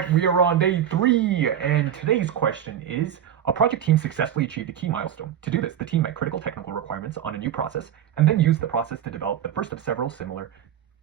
right, we are on day 3, and today's question is, a project team successfully achieved a key milestone. To do this, the team met critical technical requirements on a new process, and then used the process to develop the first of several similar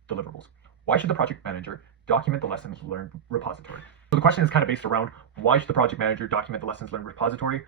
deliverables. Why should the project manager document the lessons learned repository? So the question is kind of based around, why should the project manager document the lessons learned repository?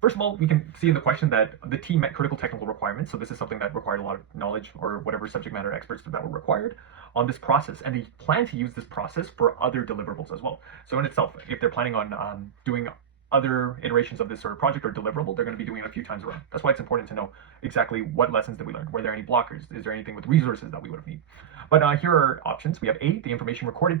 First of all, we can see in the question that the team met critical technical requirements, so this is something that required a lot of knowledge or whatever subject matter experts that were required on this process, and they plan to use this process for other deliverables as well. So in itself, if they're planning on doing other iterations of this sort of project or deliverable, they're going to be doing it a few times around. That's why it's important to know exactly what lessons that we learned. Were there any blockers? Is there anything with resources that we would have needed? But here are options. We have A, the information recorded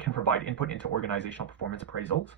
can provide input into organizational performance appraisals.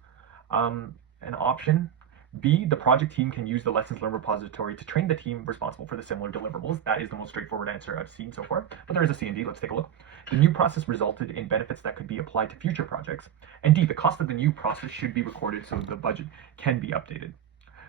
An option B, the project team can use the lessons learned repository to train the team responsible for the similar deliverables. That is the most straightforward answer I've seen so far, but there is a C and D. Let's take a look. The new process resulted in benefits that could be applied to future projects. And D, the cost of the new process should be recorded so the budget can be updated.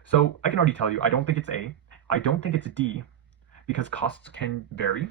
So I can already tell you, I don't think it's A. I don't think it's D, because costs can vary.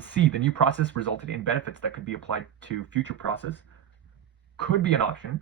C, the new process resulted in benefits that could be applied to future process. Could be an option.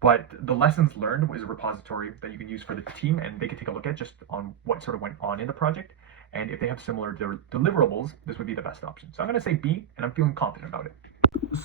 But the lessons learned is a repository that you can use for the team, and they can take a look at just on what sort of went on in the project. And if they have similar deliverables, this would be the best option. So I'm going to say B, and I'm feeling confident about it.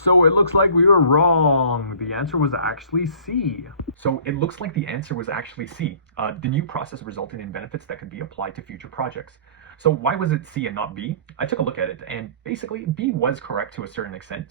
So it looks like we were wrong. The answer was actually C. So it looks like the answer was actually C. The new process resulted in benefits that could be applied to future projects. So why was it C and not B? I took a look at it, and basically B was correct to a certain extent,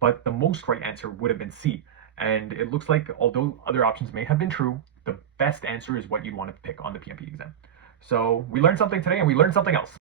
but the most right answer would have been C. And it looks like, although other options may have been true, the best answer is what you'd want to pick on the PMP exam. So we learned something today, and we learned something else.